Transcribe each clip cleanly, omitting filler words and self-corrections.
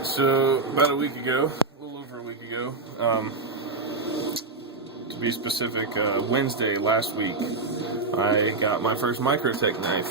Alright, so about a week ago, a little over a week ago, to be specific, Wednesday last week, I got my first Microtech knife,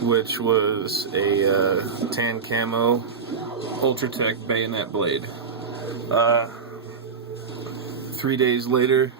which was a tan camo Ultratech bayonet blade. 3 days later,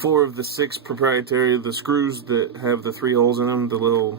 4 of the 6 proprietary, the screws that have the 3 holes in them, the little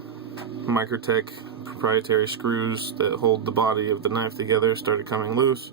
Microtech proprietary screws that hold the body of the knife together, started coming loose.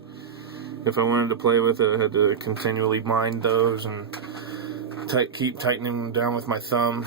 If I wanted to play with it, I had to continually mind those and keep tightening them down with my thumb,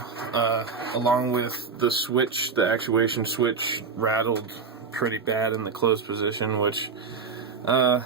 along with the switch. The actuation switch rattled pretty bad in the closed position, which I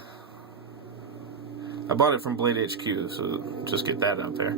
bought it from Blade HQ, so just get that out there.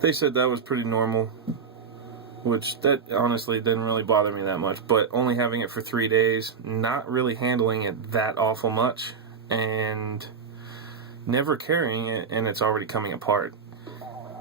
They said that was pretty normal, which that honestly didn't really bother me that much, but only having it for 3 days, not really handling it that awful much, and never carrying it, and it's already coming apart,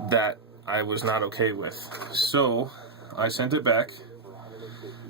that I was not okay with. So I sent it back.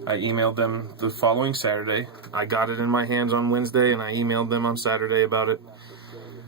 I emailed them the following Saturday. I got it in my hands on Wednesday, and I emailed them on Saturday about it.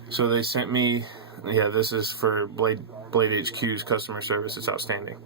So they sent me, yeah, this is for Blade HQ's customer service. It's outstanding.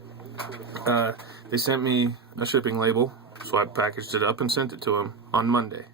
They sent me a shipping label, so I packaged it up and sent it to them on Monday.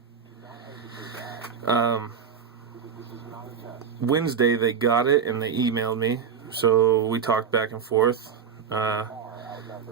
Wednesday they got it and they emailed me, so we talked back and forth. I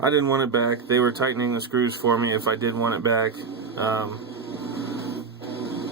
didn't want it back. They were tightening the screws for me if I did want it back.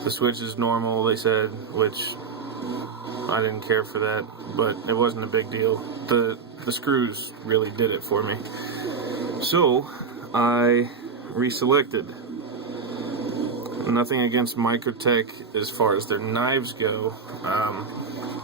The switch is normal, they said, which I didn't care for that, but it wasn't a big deal. The screws really did it for me. So I reselected. Nothing against Microtech as far as their knives go,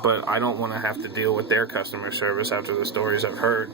but I don't want to have to deal with their customer service after the stories I've heard.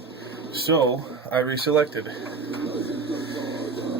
So I reselected,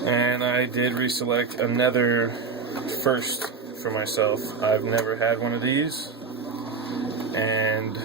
and I did reselect another first for myself. I've never had one of these, and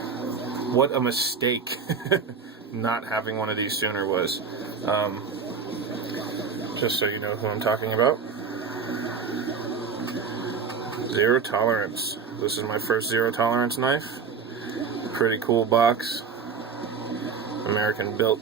what a mistake not having one of these sooner was. Just so you know who I'm talking about. Zero tolerance. This is my first zero tolerance knife. Pretty cool box. American built.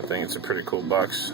I think it's a pretty cool box.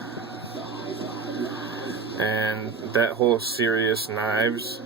And that whole serious knives,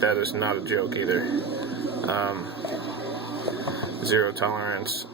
that is not a joke either. Zero tolerance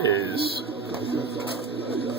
is,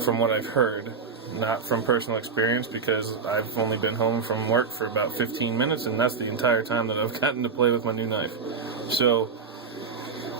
from what I've heard, not from personal experience, because I've only been home from work for about 15 minutes, and that's the entire time that I've gotten to play with my new knife. So,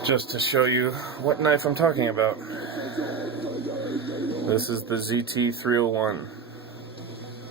just to show you what knife I'm talking about, this is the ZT301.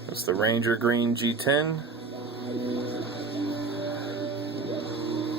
It's the Ranger Green G10,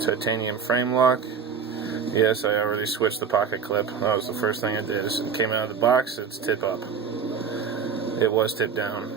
titanium frame lock. Yes, I already switched the pocket clip. That was the first thing I did. It came out of the box, it's tip up. It was tip down.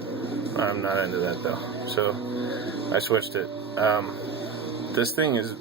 I'm not into that though. So I switched it. This thing is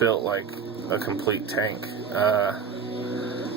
built like a complete tank.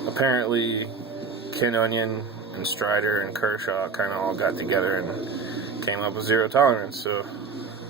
Apparently Ken Onion and Strider and Kershaw kind of all got together and came up with zero tolerance. So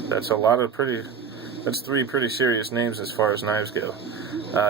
that's that's 3 pretty serious names as far as knives go.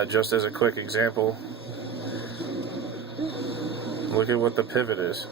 Just as a quick example, look at what the pivot is.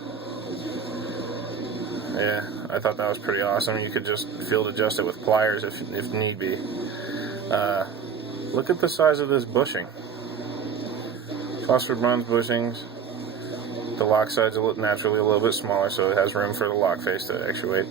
Yeah, I thought that was pretty awesome. You could just field adjust it with pliers if need be. Look at the size of this bushing. Phosphor bronze bushings. The lock side's naturally a little bit smaller, so it has room for the lock face to actuate.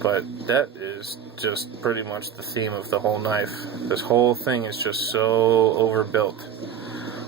But that is just pretty much the theme of the whole knife. This whole thing is just so overbuilt.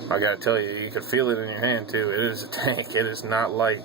I gotta tell you, you can feel it in your hand too. It is a tank. It is not light.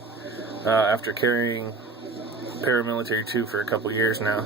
After carrying Paramilitary 2 for a couple years now,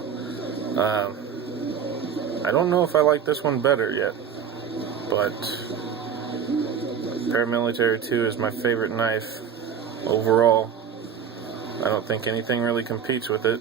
I don't know if I like this one better yet, but Paramilitary 2 is my favorite knife overall. I don't think anything really competes with it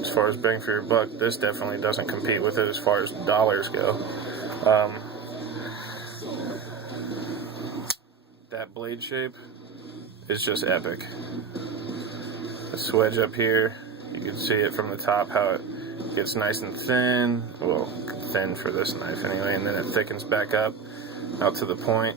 as far as bang for your buck. This definitely doesn't compete with it as far as dollars go. That blade shape is just epic. The swedge up here You can see it from the top how it gets nice and thin, well, thin for this knife anyway, and then it thickens back up out to the point.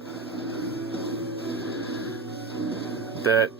That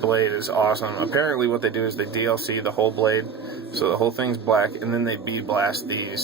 blade is awesome. Apparently what they do is they DLC the whole blade, so the whole thing's black, and then they bead blast the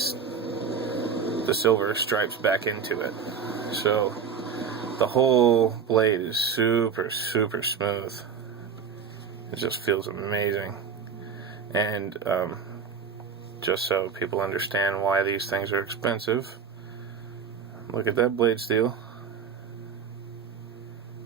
silver stripes back into it. So the whole blade is super, super smooth. It just feels amazing. And just so people understand why these things are expensive, look at that blade steel.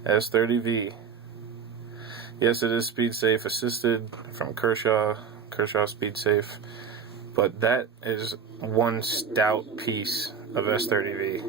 S30V. Yes, it is speed safe assisted from Kershaw Speed Safe, but that is one stout piece of S30V.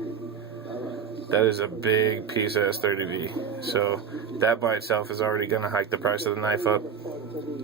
That is a big piece of S30V. So that by itself is already going to hike the price of the knife up.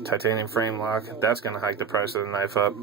Titanium frame lock, that's going to hike the price of the knife up.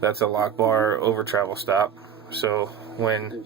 That's a lock bar over travel stop. So when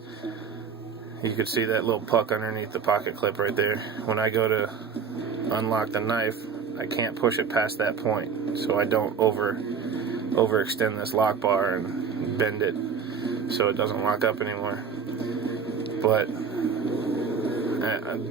you could see that little puck underneath the pocket clip right there, when I go to unlock the knife, I can't push it past that point, so I don't overextend this lock bar and bend it so it doesn't lock up anymore. But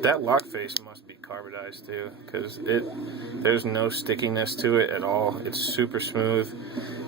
that lock face must be carbonized too, because there's no stickiness to it at all. It's super smooth.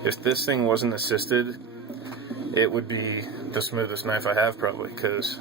If this thing wasn't assisted, it would be the smoothest knife I have probably, because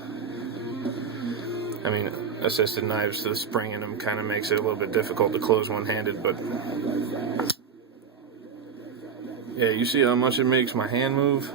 I mean, assisted knives, the spring in them kind of makes it a little bit difficult to close one-handed, but yeah, you see how much it makes my hand move?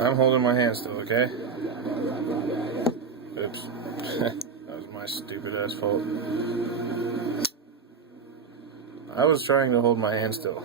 I'm holding my hand still, okay? Oops. That was my stupid ass fault. I was trying to hold my hand still.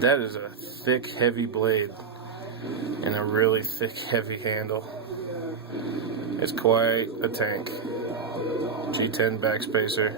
That is a thick, heavy blade and a really thick, heavy handle. It's quite a tank. G10 backspacer.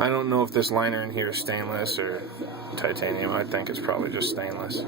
I don't know if this liner in here is stainless or titanium. I think it's probably just stainless.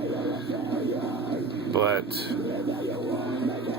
But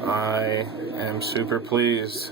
I am super pleased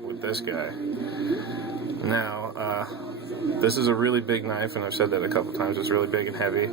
with this guy. Now, this is a really big knife, and I've said that a couple times. It's really big and heavy.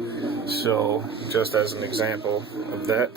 So, just as an example of that,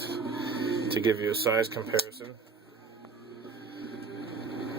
to give you a size comparison,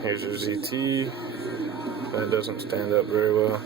here's your ZT. That doesn't stand up very well.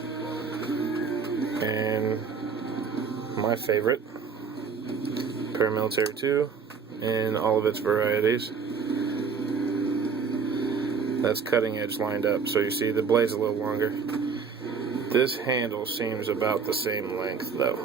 And my favorite, Paramilitary 2, in all of its varieties. That's cutting edge lined up, so you see the blade's a little longer. This handle seems about the same length though,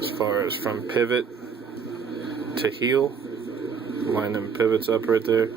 as far as from pivot to heel. Line them pivots up right there.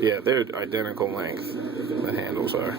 Yeah, they're identical length, the handles are.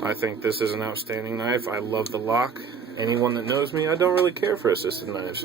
I think this is an outstanding knife. I love the lock. Anyone that knows me, I don't really care for assisted knives.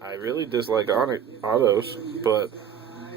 I really dislike autos, but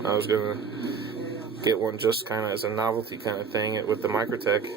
I was gonna get one just kind of as a novelty kind of thing with the Microtech.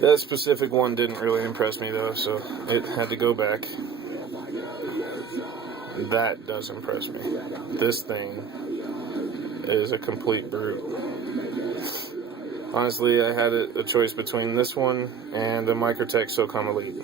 That specific one didn't really impress me though, so it had to go back. That does impress me. This thing is a complete brute. Honestly, I had a choice between this one and the Microtech SOCOM Elite.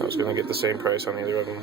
I was going to get the same price on either of them.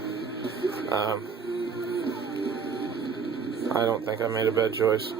I don't think I made a bad choice.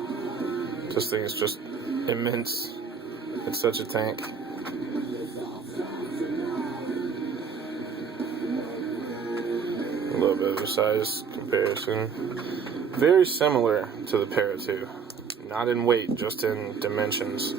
This thing is just immense. It's such a tank. A little bit of a size comparison. Very similar to the Para 2. Not in weight, just in dimensions.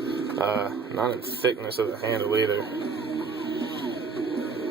Not in thickness of the handle either.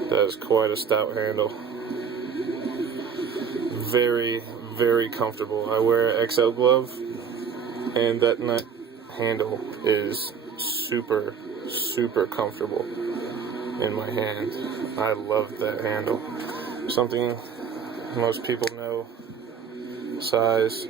That is quite a stout handle. Very, very comfortable. I wear an XL glove, and that handle is super, super comfortable in my hand. I love that handle. Something most people know, size.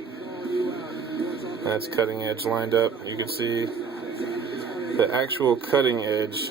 That's cutting edge lined up. You can see the actual cutting edge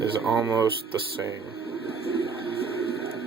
is almost the same.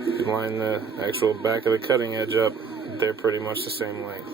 You line the actual back of the cutting edge up, they're pretty much the same length.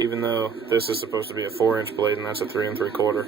Even though this is supposed to be a 4-inch blade and that's a 3 3/4.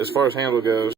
As far as handle goes,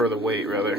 for the weight, rather.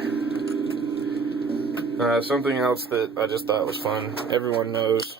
Something else that I just thought was fun. Everyone knows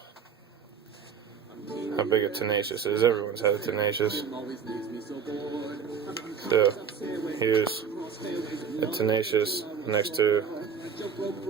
how big a Tenacious is. Everyone's had a Tenacious. So, here's a Tenacious next to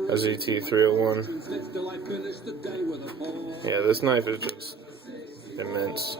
a ZT-301. Yeah, this knife is just immense.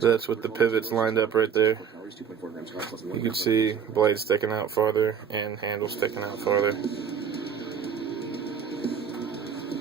That's with the pivots lined up right there. You can see blade sticking out farther and handle sticking out farther.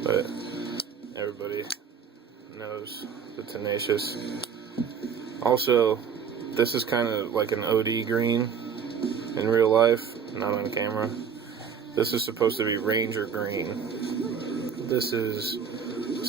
But everybody knows the Tenacious. Also, this is kind of like an OD green in real life, not on camera. This is supposed to be Ranger green. This is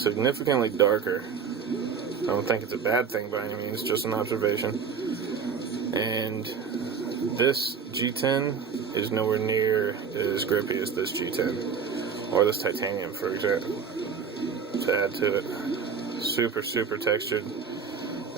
significantly darker. I don't think it's a bad thing by any means, just an observation. And this G10 is nowhere near as grippy as this G10. Or this titanium, for example, to add to it. Super, super textured.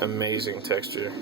Amazing texture.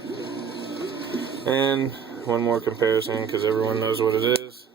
And one more comparison, because everyone knows what it is.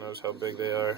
Knows how big they are.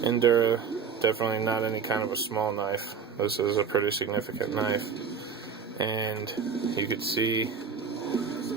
Endura, definitely not any kind of a small knife. This is a pretty significant knife. And you could see,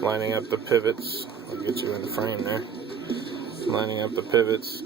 lining up the pivots, I'll get you in the frame there, lining up the pivots,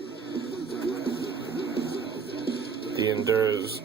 the Endura's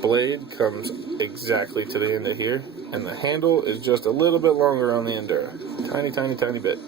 blade comes exactly to the end of here, and the handle is just a little bit longer on the Endura. Tiny, tiny, tiny bit.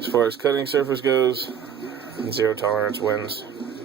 As far as cutting surface goes, zero tolerance wins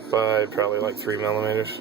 by probably like 3 millimeters.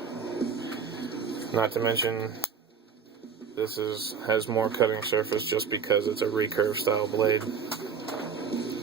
Not to mention, this has more cutting surface just because it's a recurve style blade.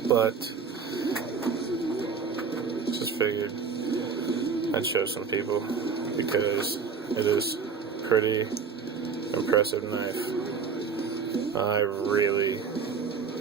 But just figured I'd show some people because it is pretty impressive knife. I really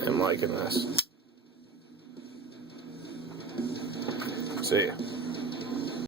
am liking this. See ya.